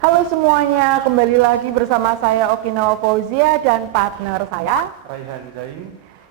Halo semuanya, kembali lagi bersama saya Okinawa Fauzia dan partner saya Raihan Zain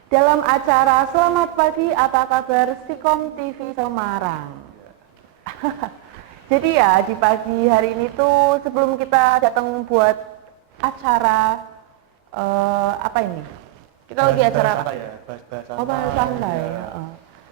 dalam acara Selamat Pagi Apa Kabar Stikom TV Semarang. Jadi ya di pagi hari ini tuh sebelum kita datang buat acara apa ini? Kita lagi acara apa? Ya, bahas-bahas Oh, bahas santai. ya.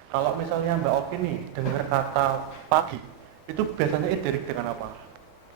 Kalau misalnya Mbak Oki nih dengar kata pagi, itu biasanya identik dengan apa?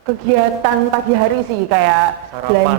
Kegiatan pagi hari sih kayak Sarapan.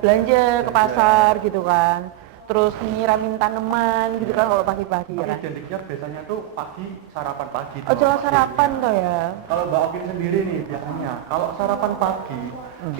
belanja ke pasar gitu kan. Terus nyiramin tanaman gitu kan kalau pagi-pagi Tapi kan. identiknya biasanya tuh pagi, sarapan pagi. Oh, jelas pagi. sarapan toh ya. Kalau Mbak Oki sendiri nih biasanya, kalau sarapan pagi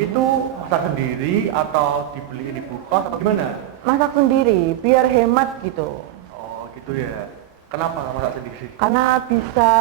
itu masak sendiri atau dibeli di kos atau gimana? Masak sendiri biar hemat gitu. Oh gitu ya. Kenapa masak sendiri? Karena bisa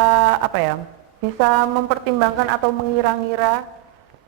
apa ya? Bisa mempertimbangkan atau mengira-ngira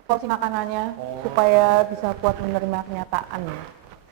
porsi makanannya supaya bisa kuat menerima kenyataan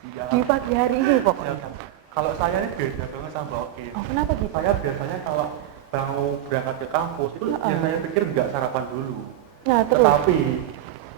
Iya. di pagi hari ini Ya, pokoknya. kan. Kalau saya ini beda banget sama Mbak Oki. Oh, kenapa gitu? Saya biasanya kalau mau berangkat ke kampus itu yang saya pikir nggak sarapan dulu. Nah, terus. Tetapi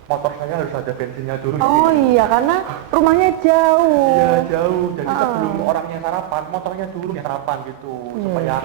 motor saya harus ada bensinnya dulu. Oh iya, karena rumahnya jauh. Iya jauh. Jadi sebelum orangnya sarapan, motornya dulu yang sarapan gitu supaya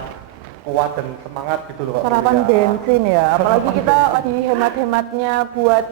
kuat dan semangat gitu loh. Pak. Sarapan Ya. bensin ya, apalagi kita lagi hemat-hematnya buat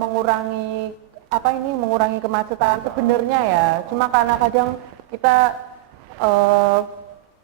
mengurangi mengurangi kemacetan sebenarnya ya. Cuma karena kadang kita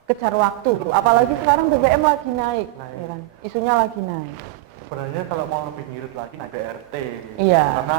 kejar waktu, apalagi sekarang BBM lagi naik, ya kan? Isunya lagi naik. Sebenarnya kalau mau lebih ngirit lagi naik BRT. Iya. Karena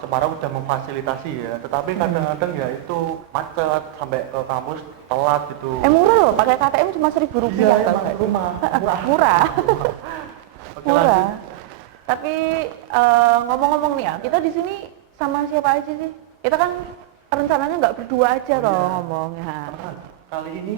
Semarang udah memfasilitasi ya, tetapi kadang-kadang ya itu macet sampai ke kampus telat gitu. Murah loh, pakai KTM cuma Rp1.000 Iya, tau emang nggak? murah. Murah. Oke, Murah. lanjut. Tapi ngomong-ngomong nih ya, kita di sini sama siapa aja sih? Kita kan rencananya nggak berdua aja loh ngomongnya. Teman, kali ini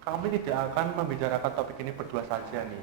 kami tidak akan membicarakan topik ini berdua saja nih,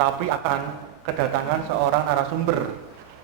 tapi akan kedatangan seorang narasumber.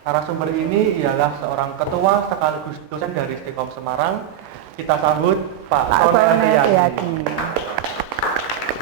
Narasumber ini ialah seorang ketua sekaligus dosen dari Stikom Semarang. Kita sambut Pak Sone Riyadi.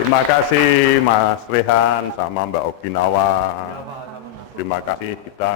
Terima kasih Mas Rehan sama Mbak Okinawa. Terima kasih kita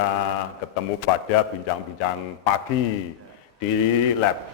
ketemu pada bincang-bincang pagi di Lab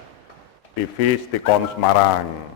TV Stikom Semarang.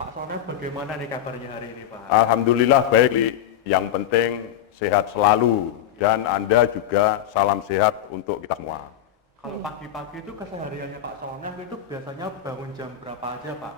Pak Sone, bagaimana nih kabarnya hari ini Pak? Alhamdulillah baik, Li. Yang penting sehat selalu dan Anda juga salam sehat untuk kita semua. Kalau pagi-pagi itu kesehariannya Pak Sone itu biasanya bangun jam berapa aja Pak?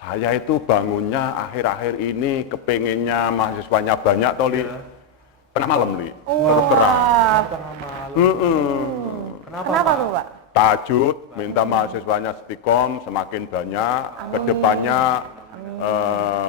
Saya itu bangunnya akhir-akhir ini kepengennya mahasiswanya banyak toh, Li. Tengah malam, Li. Terus terang. Tengah malam. Kenapa tuh Pak? Tahajud, minta mahasiswanya Stikom semakin banyak, kedepannya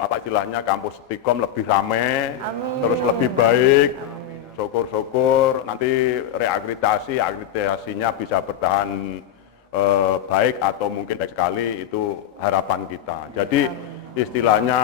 apa istilahnya kampus Stikom lebih ramai, terus lebih baik. Syukur-syukur nanti akreditasinya bisa bertahan baik atau mungkin baik sekali, itu harapan kita. Jadi istilahnya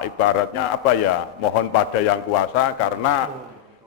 ibaratnya apa ya, mohon pada yang kuasa, karena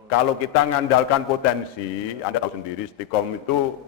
kalau kita ngandalkan potensi, Anda tahu sendiri Stikom itu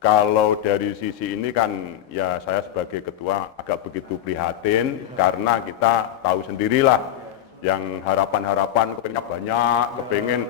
kalau dari sisi ini kan ya saya sebagai ketua agak begitu prihatin, karena kita tahu sendirilah yang harapan-harapan kepengennya banyak, kepengen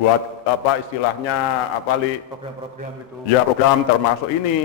buat apa istilahnya apa Li? Program-program itu. Ya program termasuk ini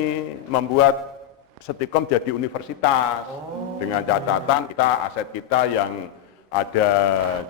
membuat Stikom jadi universitas dengan catatan kita aset kita yang ada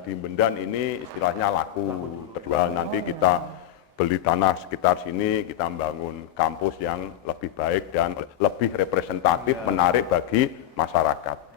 di Bendan ini istilahnya laku terjual. Nanti kita beli tanah sekitar sini, kita membangun kampus yang lebih baik dan lebih representatif, menarik bagi masyarakat.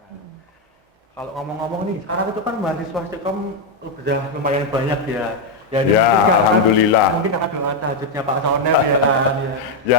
Kalau ngomong-ngomong nih, sekarang itu kan mahasiswa Stikom udah lumayan banyak ya. Ini Ya, mungkin alhamdulillah. Mungkin akan doa tahajudnya Pak Sone ya kan. Ya. Ya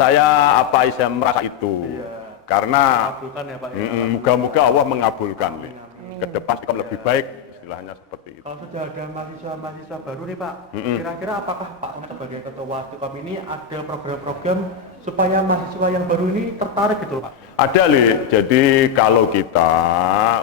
saya apa saya merasa itu. Karena Kabulkan ya Pak. Ya. moga-moga Allah mengabulkan. Li. Ke depan Stikom lebih baik, istilahnya seperti itu. Kalau sudah ada mahasiswa-mahasiswa baru nih Pak, kira-kira apakah Pak Sone sebagai ketua Stikom ini ada program-program supaya mahasiswa yang baru ini tertarik gitu Pak? Ada Li, jadi kalau kita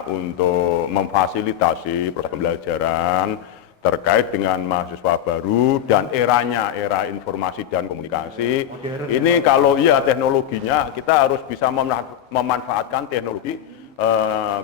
untuk memfasilitasi proses pembelajaran terkait dengan mahasiswa baru dan era informasi dan komunikasi, ini kalau iya teknologinya kita harus bisa memanfaatkan teknologi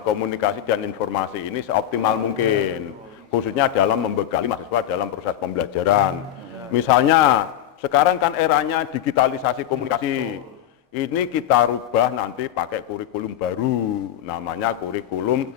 komunikasi dan informasi ini seoptimal mungkin khususnya dalam membekali mahasiswa dalam proses pembelajaran. Misalnya sekarang kan eranya digitalisasi komunikasi. Ini kita rubah nanti pakai kurikulum baru, namanya kurikulum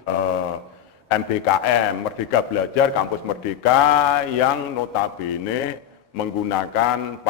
MBKM, Merdeka Belajar Kampus Merdeka, yang notabene menggunakan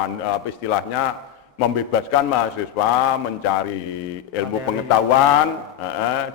istilahnya membebaskan mahasiswa mencari ilmu pengetahuan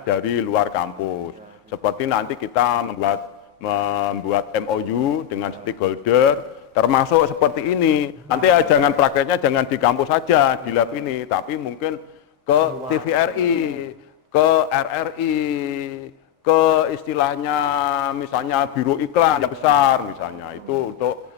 dari luar kampus. Seperti nanti kita membuat MOU dengan stakeholder, termasuk seperti ini. Nanti jangan prakteknya jangan di kampus saja, di lab ini, tapi mungkin ke TVRI, ke RRI, ke istilahnya misalnya biro iklan yang besar misalnya, itu untuk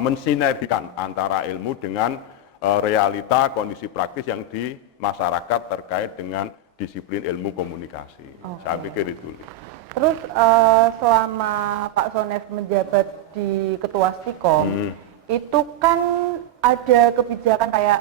mensinergikan antara ilmu dengan realita kondisi praktis yang di masyarakat terkait dengan disiplin ilmu komunikasi. Saya pikir itu. Terus selama Pak Sonef menjabat di Ketua Stikom, itu kan ada kebijakan kayak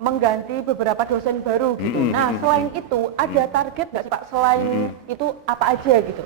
mengganti beberapa dosen baru gitu. Nah, selain itu ada target nggak sih Pak? Selain itu apa aja gitu?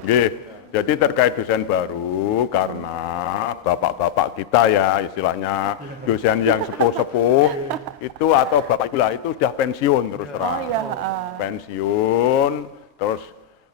Jadi terkait dosen baru, karena bapak-bapak kita ya istilahnya dosen yang sepuh-sepuh itu atau bapak ibu lah itu sudah pensiun terus terang. Pensiun, terus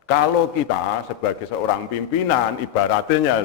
kalau kita sebagai seorang pimpinan ibaratnya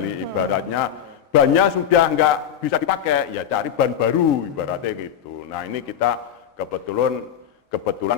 bannya sudah nggak bisa dipakai, ya cari ban baru ibaratnya gitu. Nah ini kita kebetulan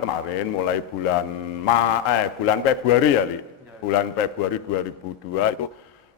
kemarin mulai bulan Februari ya Li. Bulan Februari 2002 itu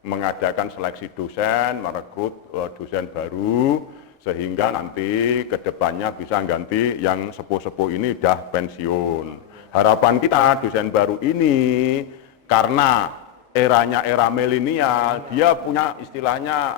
mengadakan seleksi dosen, merekrut dosen baru, sehingga nanti ke depannya bisa ganti yang sepuh-sepuh ini udah pensiun. Harapan kita dosen baru ini, karena eranya era milenial, dia punya istilahnya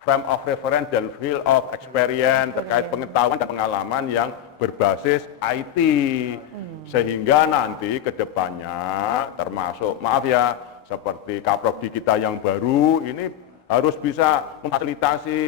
frame of reference dan field of experience terkait pengetahuan dan pengalaman yang berbasis IT. Sehingga nanti ke depannya termasuk seperti Kaprodi kita yang baru ini harus bisa memfasilitasi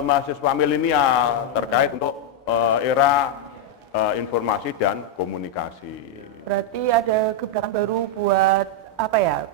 mahasiswa milenial terkait untuk era informasi dan komunikasi. Berarti ada gebrakan baru buat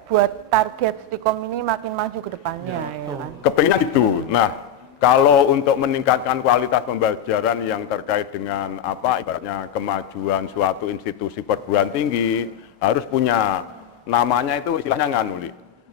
buat target Stikom ini makin maju ke depannya ya kan? Kepinginnya gitu. Nah, kalau untuk meningkatkan kualitas pembelajaran yang terkait dengan ibaratnya kemajuan suatu institusi perguruan tinggi harus punya namanya itu istilahnya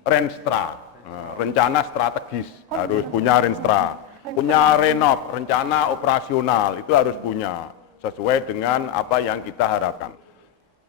Renstra, rencana strategis, harus punya Renstra, punya Renov, rencana operasional, itu harus punya sesuai dengan apa yang kita harapkan.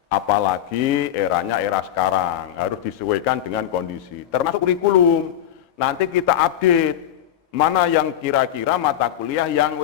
Apalagi eranya era sekarang harus disesuaikan dengan kondisi, termasuk kurikulum. Nanti kita update mana yang kira-kira mata kuliah yang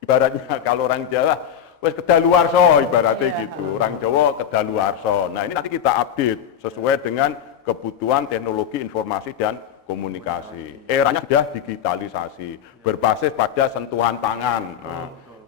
ibaratnya kalau orang Jawa kedaluarsa ibaratnya gitu, orang Jawa kedaluarsa. Nah ini nanti kita update sesuai dengan kebutuhan teknologi informasi dan komunikasi. Eranya sudah digitalisasi, berbasis pada sentuhan tangan,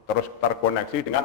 terus terkoneksi dengan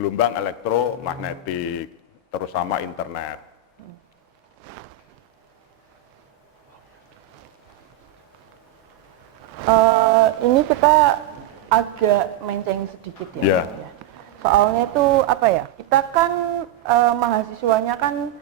gelombang elektromagnetik, terus sama internet. Ini kita agak menceng sedikit ya. Soalnya itu kita kan mahasiswanya kan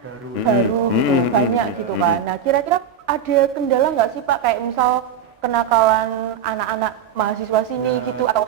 baru gitu, banyak gitu kan. Nah kira-kira ada kendala nggak sih Pak, kayak misal kenakalan anak-anak mahasiswa sini gitu, atau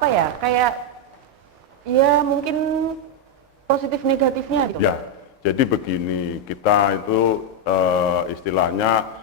kayak ya mungkin positif negatifnya gitu? Ya, jadi begini, kita itu istilahnya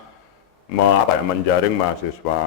menjaring mahasiswa.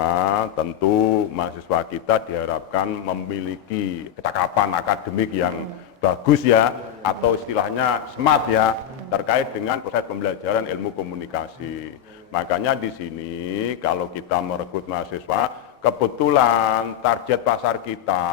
Tentu mahasiswa kita diharapkan memiliki kecakapan akademik yang bagus ya, atau istilahnya smart ya, terkait dengan proses pembelajaran ilmu komunikasi. Makanya di sini kalau kita merekrut mahasiswa, kebetulan target pasar kita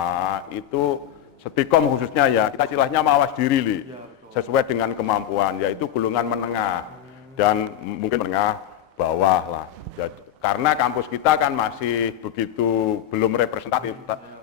itu Stikom khususnya ya, kita istilahnya mawas diri sesuai dengan kemampuan, yaitu golongan menengah dan mungkin menengah bawah lah. Karena kampus kita kan masih begitu belum representatif,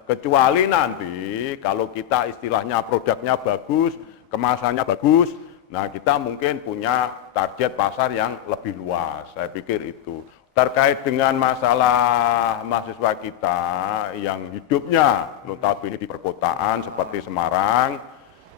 kecuali nanti kalau kita istilahnya produknya bagus, kemasannya bagus, nah kita mungkin punya target pasar yang lebih luas. Saya pikir itu. Terkait dengan masalah mahasiswa kita yang hidupnya notabene di perkotaan seperti Semarang,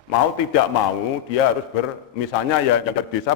mau tidak mau dia harus misalnya ya yang dari desa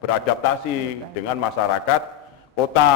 beradaptasi dengan masyarakat kota.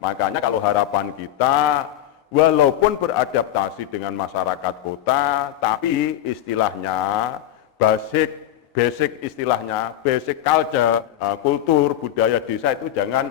Makanya kalau harapan kita, walaupun beradaptasi dengan masyarakat kota, tapi istilahnya basic istilahnya, basic culture, kultur, budaya desa itu jangan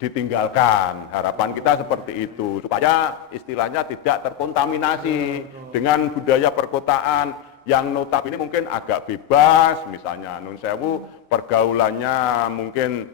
ditinggalkan. Harapan kita seperti itu, supaya istilahnya tidak terkontaminasi dengan budaya perkotaan yang notabene mungkin agak bebas, misalnya nun sewu pergaulannya mungkin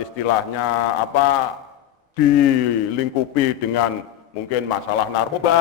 istilahnya dilingkupi dengan mungkin masalah narkoba,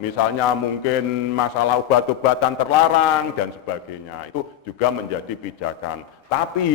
misalnya mungkin masalah obat-obatan terlarang dan sebagainya. Itu juga menjadi pijakan. Tapi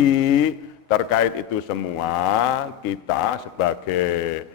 terkait itu semua kita sebagai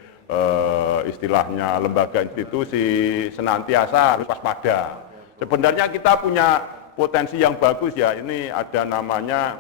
istilahnya lembaga institusi senantiasa harus waspada. Sebenarnya kita punya potensi yang bagus ya. Ini ada namanya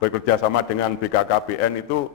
bekerja sama dengan BKKBN itu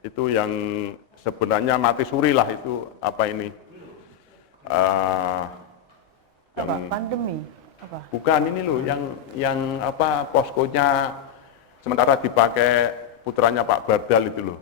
itu yang sebenarnya mati suri lah itu pandemi bukan ini loh yang poskonya sementara dipakai putranya Pak Bardal itu loh.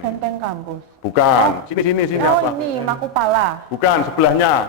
Benteng kampus. Bukan, sini ini Makupala. Bukan, sebelahnya.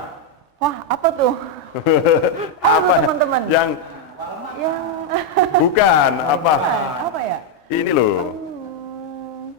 Wah, apa tuh? Apa teman-teman? Yang bukan apa ya? Ini loh.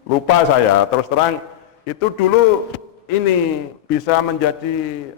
Lupa saya, terus terang itu dulu ini bisa menjadi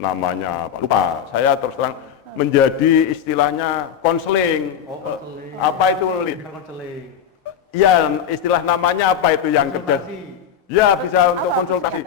namanya apa? Lupa. Saya terus terang menjadi istilahnya konseling. Apa itu? Konseling. Iya, istilah namanya apa itu yang kerja? Ya, bisa untuk konsultasi.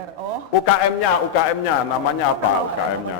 UKM-nya namanya apa UKM-nya?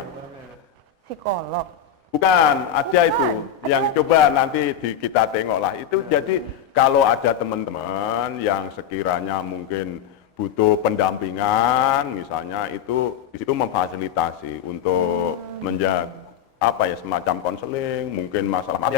Psikolog. Bukan, ada itu yang coba nanti kita tengoklah. Itu jadi kalau ada teman-teman yang sekiranya mungkin butuh pendampingan, misalnya itu di situ memfasilitasi untuk menjaga semacam konseling, mungkin masalah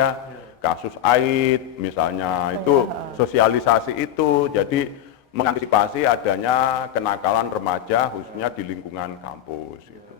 kasus AIDS misalnya, itu sosialisasi itu. Jadi mengantisipasi adanya kenakalan remaja khususnya di lingkungan kampus gitu.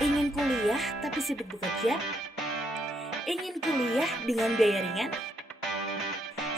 Ingin kuliah tapi sibuk bekerja? Ingin kuliah dengan biaya ringan?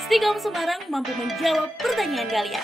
Stikom Semarang mampu menjawab pertanyaan kalian.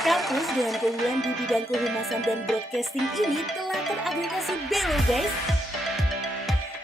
Kampus dengan keunggulan di bidang kehumasan dan broadcasting ini telah terakreditasi B loh guys.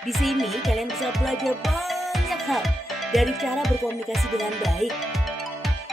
Di sini kalian bisa belajar banyak hal, dari cara berkomunikasi dengan baik,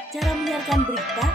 cara menyiarkan berita,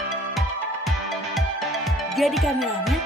jadi kameramen,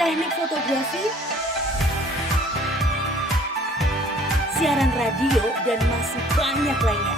teknik fotografi, siaran radio, dan masih banyak lainnya.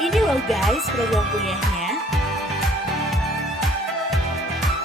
Ini loh guys program kuliahnya.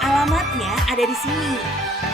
Alamatnya ada di sini.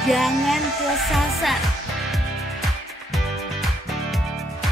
Jangan kesasar.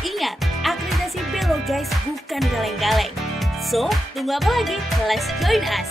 Ingat, akreditasi B loh guys, bukan kaleng-kaleng. So, tunggu apa lagi? Let's join us.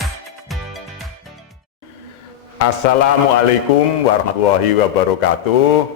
Assalamualaikum warahmatullahi wabarakatuh.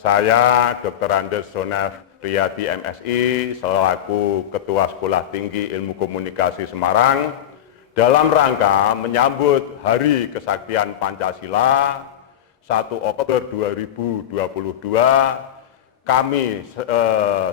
Saya Dr. Andes Zonef Riyadi MSI selaku Ketua Sekolah Tinggi Ilmu Komunikasi Semarang dalam rangka menyambut Hari Kesaktian Pancasila 1 Oktober 2022. Kami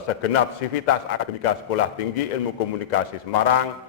segenap Sivitas Akademika Sekolah Tinggi Ilmu Komunikasi Semarang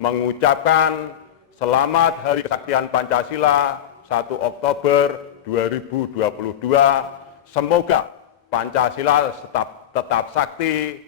mengucapkan selamat Hari Kesaktian Pancasila 1 Oktober 2022. Semoga Pancasila tetap sakti,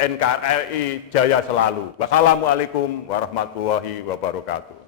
NKRI jaya selalu. Wassalamualaikum warahmatullahi wabarakatuh.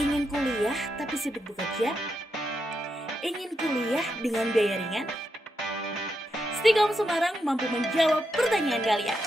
Ingin kuliah tapi sibuk bekerja? Ingin kuliah dengan biaya ringan? Stikom Semarang mampu menjawab pertanyaan kalian.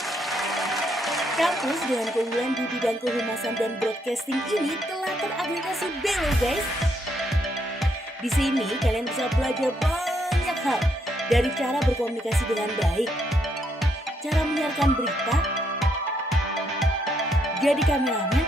Kampus dengan keunggulan di bidang kehumasan dan broadcasting ini telah terakreditasi B loh guys. Di sini kalian bisa belajar banyak hal, dari cara berkomunikasi dengan baik, cara menyiarkan berita, jadi kameramen,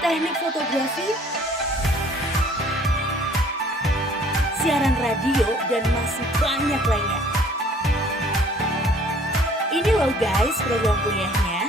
teknik fotografi, siaran radio, dan masih banyak lainnya. Ini loh guys program kuliahnya.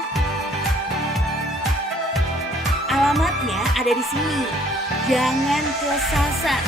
selamatnya ada di sini. Jangan kesasar.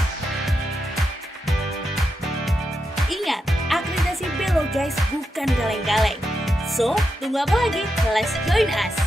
Ingat, akreditasi Belo guys bukan kaleng-kaleng. So, tunggu apa lagi? Let's join us.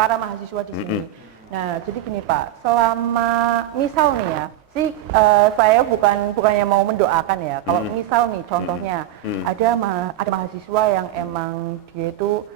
Para mahasiswa di sini. Nah, jadi gini Pak, selama misal nih ya, saya bukannya mau mendoakan ya. Kalau misal nih contohnya ada mahasiswa yang emang dia itu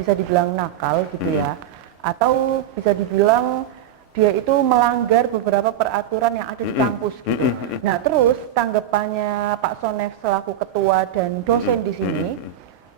bisa dibilang nakal gitu ya, atau bisa dibilang dia itu melanggar beberapa peraturan yang ada di kampus gitu. Nah, terus tanggapannya Pak Sonef selaku ketua dan dosen di sini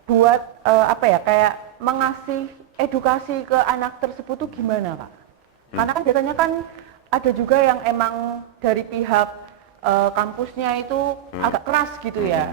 buat kayak mengasih edukasi ke anak tersebut tuh gimana Pak? Karena kan biasanya kan ada juga yang emang dari pihak kampusnya itu agak keras gitu ya.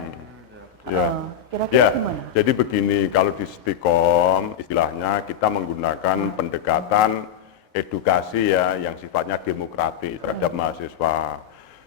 Kira-kira gimana? Jadi begini, kalau di Stikom istilahnya kita menggunakan pendekatan edukasi ya yang sifatnya demokratis terhadap mahasiswa.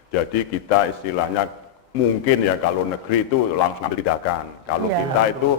Jadi kita istilahnya mungkin ya kalau negeri itu langsung ambil tindakan. Kalau kita itu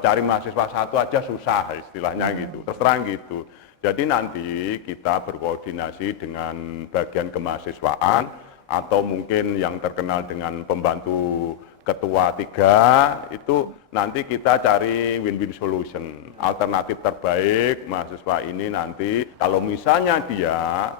cari mahasiswa satu aja susah istilahnya gitu, terus terang gitu. Jadi nanti kita berkoordinasi dengan bagian kemahasiswaan atau mungkin yang terkenal dengan pembantu ketua 3 itu nanti kita cari win-win solution, alternatif terbaik mahasiswa ini nanti kalau misalnya dia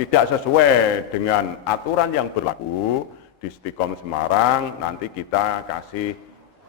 tidak sesuai dengan aturan yang berlaku di Stikom Semarang, nanti kita kasih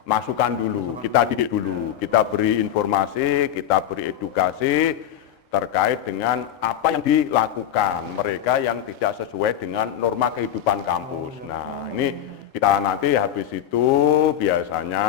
masukan dulu, kita didik dulu, kita beri informasi, kita beri edukasi terkait dengan apa yang dilakukan mereka yang tidak sesuai dengan norma kehidupan kampus. Nah, ini kita nanti habis itu biasanya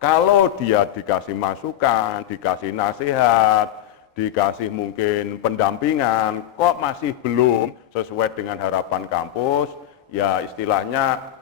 kalau dia dikasih masukan, dikasih nasihat, dikasih mungkin pendampingan, kok masih belum sesuai dengan harapan kampus, ya istilahnya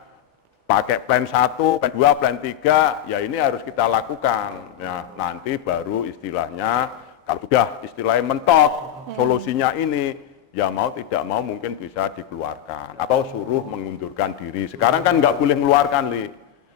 pakai plan 1, plan 2, plan 3, ya ini harus kita lakukan. Ya, nanti baru istilahnya, kalau sudah istilahnya mentok solusinya ini, ya mau tidak mau mungkin bisa dikeluarkan. Atau suruh mengundurkan diri. Sekarang kan nggak boleh mengeluarkan, Li.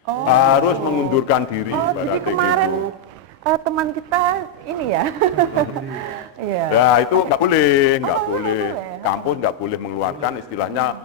Harus mengundurkan diri. Jadi kemarin gitu. Teman kita ini ya. Ya itu nggak boleh, Kampus nggak boleh mengeluarkan istilahnya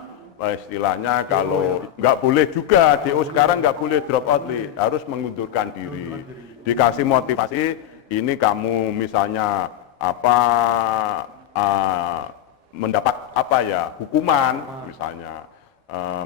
kalau nggak boleh juga DO sekarang nggak boleh drop out, Li. Harus mengundurkan diri, dikasih motivasi ini kamu misalnya mendapat hukuman misalnya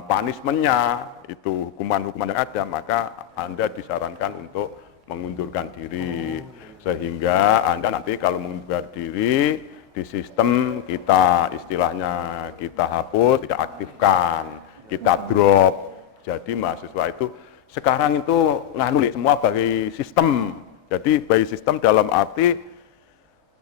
punishment-nya itu hukuman yang ada, maka Anda disarankan untuk mengundurkan diri sehingga Anda nanti kalau mengundurkan diri di sistem kita istilahnya kita hapus, tidak aktifkan, kita drop. Jadi mahasiswa itu sekarang itu semua bagi sistem. Jadi bagi sistem dalam arti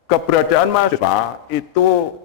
keberadaan mahasiswa itu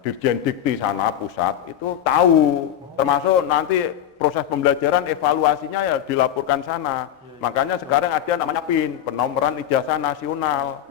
Dirjen Dikti sana pusat itu tahu, termasuk nanti proses pembelajaran evaluasinya ya dilaporkan sana. Makanya sekarang ada namanya PIN, penomoran ijazah nasional.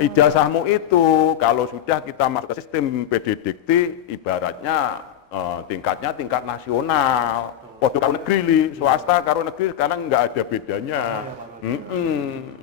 Ijazahmu itu kalau sudah kita masuk ke sistem PD Dikti ibaratnya tingkatnya tingkat nasional. Produk karo negeri, swasta karo negeri sekarang nggak ada bedanya.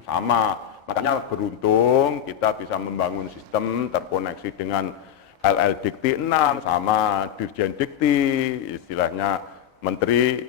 Sama. Makanya beruntung kita bisa membangun sistem terkoneksi dengan LL Dikti 6 sama Dirjen Dikti, istilahnya Menteri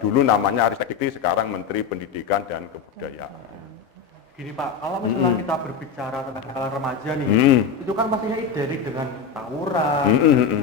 dulu namanya Ristek Dikti, sekarang Menteri Pendidikan dan Kebudayaan. Gini Pak, kalau misalnya kita berbicara tentang hal remaja nih, itu kan pastinya identik dengan tawuran,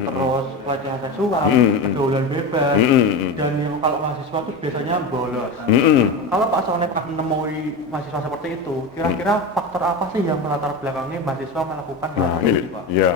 terus pelecehan seksual, pergaulan bebas, dan yang kalau mahasiswa itu biasanya bolos. Kalau Pak Sonep menemui mahasiswa seperti itu, kira-kira faktor apa sih yang melatar belakangnya mahasiswa melakukan hal ini, Pak? Ya,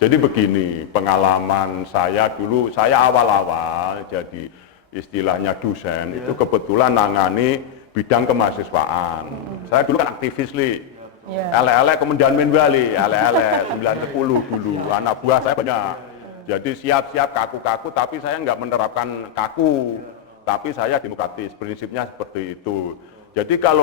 jadi begini, pengalaman saya dulu, saya awal-awal jadi istilahnya dosen, itu kebetulan nangani bidang kemahasiswaan. Saya dulu kan aktivis, Li. Ele-ele Kementerian Menbali, ele-ele 910 dulu. Anak buah saya banyak. Jadi siap-siap kaku-kaku, tapi saya nggak menerapkan kaku. Tapi saya demokratis, prinsipnya seperti itu. Jadi kalau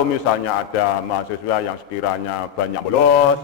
misalnya ada mahasiswa yang sekiranya banyak bolos,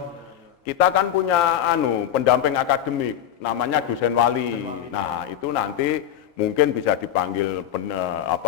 kita kan punya pendamping akademik, namanya dosen wali. Nah, itu nanti mungkin bisa dipanggil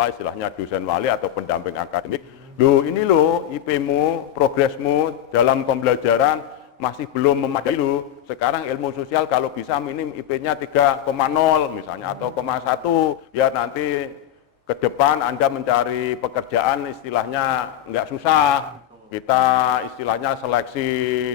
istilahnya dosen wali atau pendamping akademik Loh ini loh IP-mu, progresmu dalam pembelajaran masih belum memadai loh. Sekarang ilmu sosial kalau bisa minim IP-nya 3,0 misalnya atau 0,1, ya nanti ke depan Anda mencari pekerjaan istilahnya nggak susah. Kita istilahnya seleksi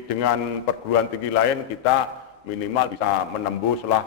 dengan perguruan tinggi lain, kita minimal bisa menembus lah,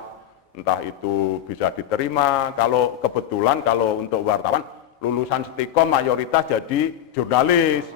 entah itu bisa diterima. Kalau kebetulan kalau untuk wartawan lulusan Stikom mayoritas jadi jurnalis.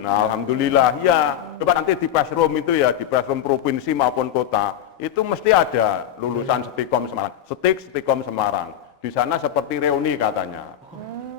Nah alhamdulillah ya, coba nanti di pressroom itu ya, di pressroom provinsi maupun kota itu mesti ada lulusan Stikom Semarang, Stikom Semarang. Di sana seperti reuni katanya.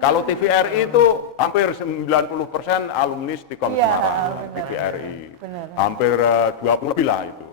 Kalau TVRI itu hampir 90% alumni Stikom Semarang, TVRI. Hampir 20 lebih lah itu.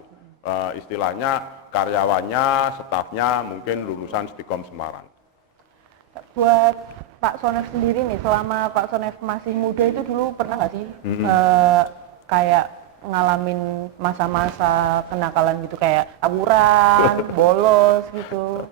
Istilahnya karyawannya, stafnya mungkin lulusan Stikom Semarang. Buat Pak Sonef sendiri nih, selama Pak Sonef masih muda itu dulu pernah nggak sih kayak ngalamin masa-masa kenakalan gitu, kayak tawuran, bolos gitu?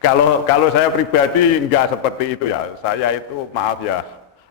Kalau saya pribadi nggak seperti itu ya. Saya itu maaf ya,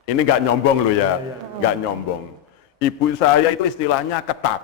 ini nggak nyombong loh ya, nggak nyombong. Ibu saya itu istilahnya ketat,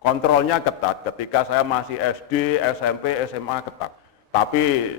kontrolnya ketat. Ketika saya masih SD, SMP, SMA ketat. Tapi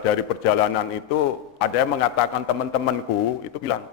dari perjalanan itu ada yang mengatakan teman-temanku itu bilang,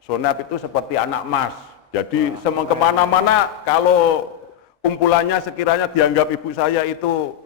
Sonep itu seperti anak emas. Jadi semua kemana-mana kalau kumpulannya sekiranya dianggap ibu saya itu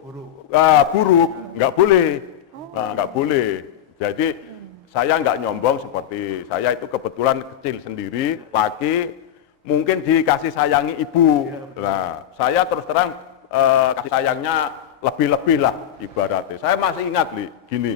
buruk, nggak boleh. Nggak boleh. Jadi saya nggak nyombong, seperti saya itu kebetulan kecil sendiri, laki, mungkin dikasih sayangi ibu. Nah, saya terus terang kasih sayangnya lebih-lebih lah ibaratnya. Saya masih ingat gini,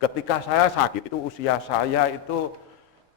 ketika saya sakit itu usia saya itu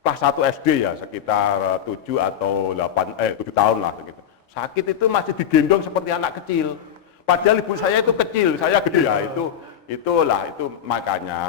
kelas 1 SD ya, sekitar 7 atau 7 tahun lah segitu. Sakit itu masih digendong seperti anak kecil. Padahal ibu saya itu kecil, saya gede ya, itu makanya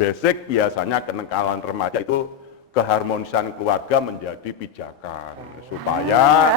basic biasanya kenakalan remaja itu keharmonisan keluarga menjadi pijakan supaya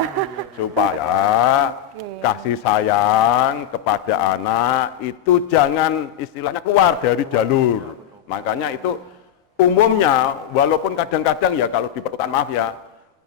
kasih sayang kepada anak itu jangan istilahnya keluar dari jalur. Makanya itu umumnya walaupun kadang-kadang ya kalau di perkotaan maaf ya,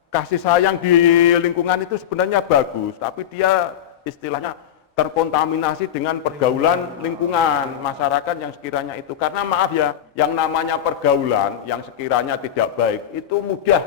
kasih sayang di lingkungan itu sebenarnya bagus, tapi dia istilahnya terkontaminasi dengan pergaulan lingkungan masyarakat yang sekiranya itu, karena maaf ya, yang namanya pergaulan yang sekiranya tidak baik itu mudah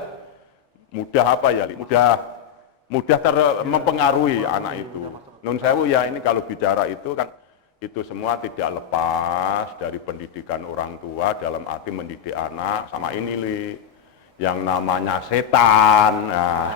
mempengaruhi anak itu. Nun sewu ya, ini kalau bicara itu kan itu semua tidak lepas dari pendidikan orang tua dalam arti mendidik anak sama ini yang namanya setan. Nah,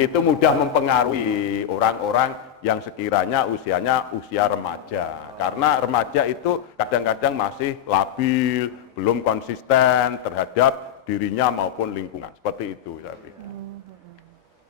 itu mudah mempengaruhi orang-orang yang sekiranya usianya usia remaja. Karena remaja itu kadang-kadang masih labil, belum konsisten terhadap dirinya maupun lingkungan. Seperti itu saya pikir.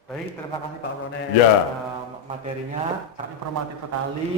Baik, terima kasih Pak Sonef. Ya. Materinya sangat informatif sekali,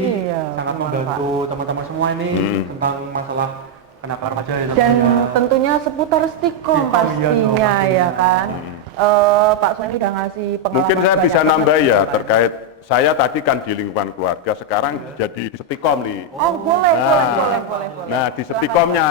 sangat memang, membantu teman-teman semua ini tentang masalah kenakalan remaja ya. Dan tentunya seputar Stikom pastinya ya kan. Pak Sonef udah ngasih pengalaman. Mungkin saya bisa nambah ya terkait, saya tadi kan di lingkungan keluarga, sekarang jadi di Stikom nih. Oh boleh. Nah di Stikomnya,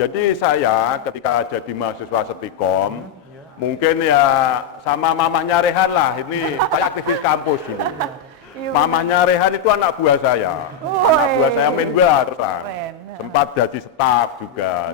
jadi saya ketika jadi mahasiswa Stikom, mungkin ya sama mamanya Rehan lah, ini saya aktivis kampus ini. Mamanya Rehan itu anak buah saya, anak buah saya Menwa terus sempat jadi staf juga.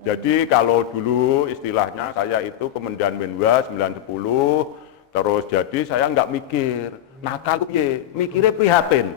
Jadi kalau dulu istilahnya saya itu Komandan Menwa 910, terus jadi saya nggak mikir nakal mikirnya prihatin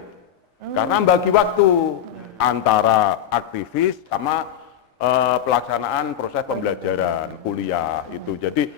karena bagi waktu antara aktivis sama pelaksanaan proses pembelajaran kuliah itu. Jadi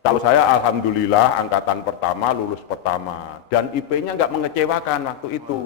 kalau saya alhamdulillah angkatan pertama lulus pertama dan IP-nya nggak mengecewakan waktu itu.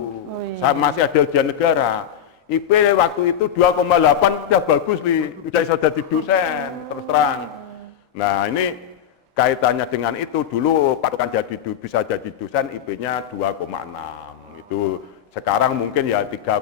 Saya masih ada ujian negara, IP waktu itu 2,8 udah bagus nih, udah bisa jadi dosen terus terang. Nah ini kaitannya dengan itu, dulu patokan bisa jadi dosen IP-nya 2,6 itu, sekarang mungkin ya 3,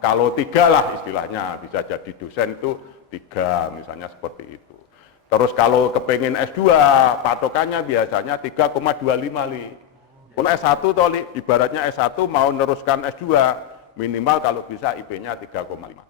kalau 3 lah istilahnya bisa jadi dosen itu 3 misalnya seperti itu. Terus kalau kepengen S2 patokannya biasanya 3,25 li. Kalau S1 toh li, ibaratnya S1 mau meneruskan S2 minimal kalau bisa IP-nya 25.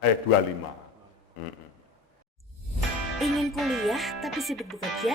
Ingin kuliah tapi sibuk bekerja?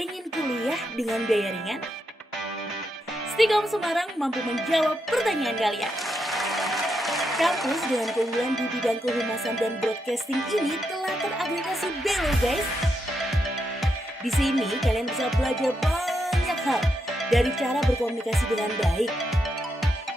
Ingin kuliah dengan biaya ringan? Stikom Semarang mampu menjawab pertanyaan kalian. Kampus dengan keunggulan di bidang kehumasan dan broadcasting ini telah terakreditasi B loh guys. Di sini kalian bisa belajar banyak hal, dari cara berkomunikasi dengan baik,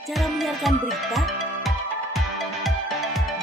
cara menyiarkan berita,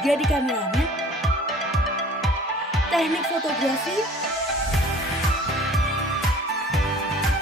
jadi kameramen, teknik fotografi,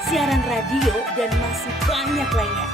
siaran radio, dan masih banyak lainnya.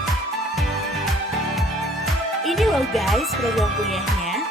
Ini loh guys program kuliahnya.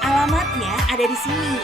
Alamatnya ada di sini.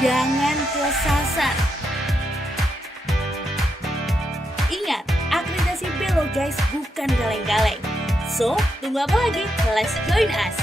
Jangan kesasar. Ingat, akreditasi B loh guys, bukan kaleng-kaleng. So, tunggu apa lagi? Let's join us.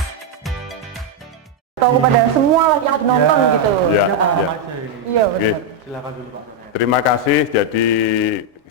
Atau kepada semua lah yang nonton gitu. Ya, paham ya. aja ini. Iya benar. Oke. Silakan dulu Pak. Terima kasih. Jadi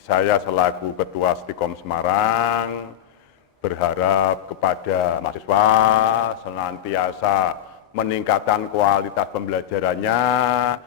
saya selaku Ketua Stikom Semarang berharap kepada mahasiswa senantiasa meningkatkan kualitas pembelajarannya,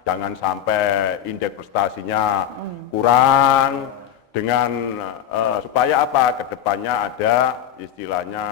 jangan sampai indeks prestasinya kurang, dengan supaya apa, kedepannya ada istilahnya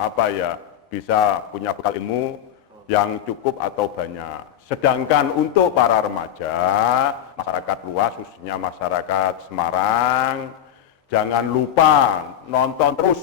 apa ya, bisa punya bekal ilmu yang cukup atau banyak. Sedangkan untuk para remaja, masyarakat luas khususnya masyarakat Semarang, jangan lupa nonton terus,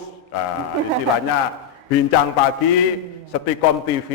istilahnya Bincang Pagi Stikom TV,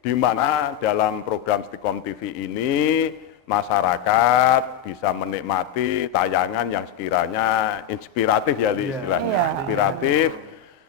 di mana dalam program Stikom TV ini masyarakat bisa menikmati tayangan yang sekiranya inspiratif ya, istilahnya inspiratif.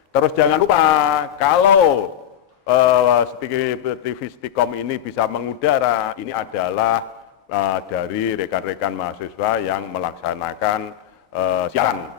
Terus jangan lupa kalau TV Stikom ini bisa mengudara, ini adalah dari rekan-rekan mahasiswa yang melaksanakan siaran,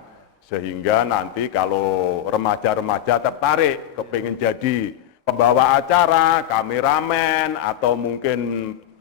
sehingga nanti kalau remaja-remaja tertarik kepingin jadi pembawa acara, kameramen, atau mungkin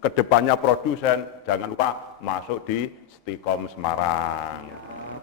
kedepannya produsen, jangan lupa masuk di Stikom Semarang.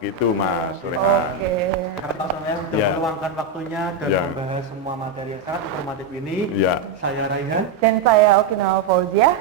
Gitu Mas Rehan. Oke. Karena Pak Sonia sudah Ya. meluangkan waktunya dan Ya. membahas semua materi yang sangat informatif ini. Ya. Saya Raihan Dan saya Okinawa Fauzia.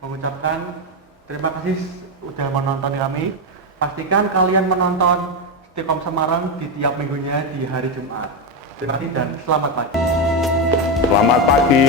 mengucapkan terima kasih sudah menonton kami. Pastikan kalian menonton Stikom Semarang di tiap minggunya di hari Jumat. Terima kasih dan selamat pagi. Selamat pagi.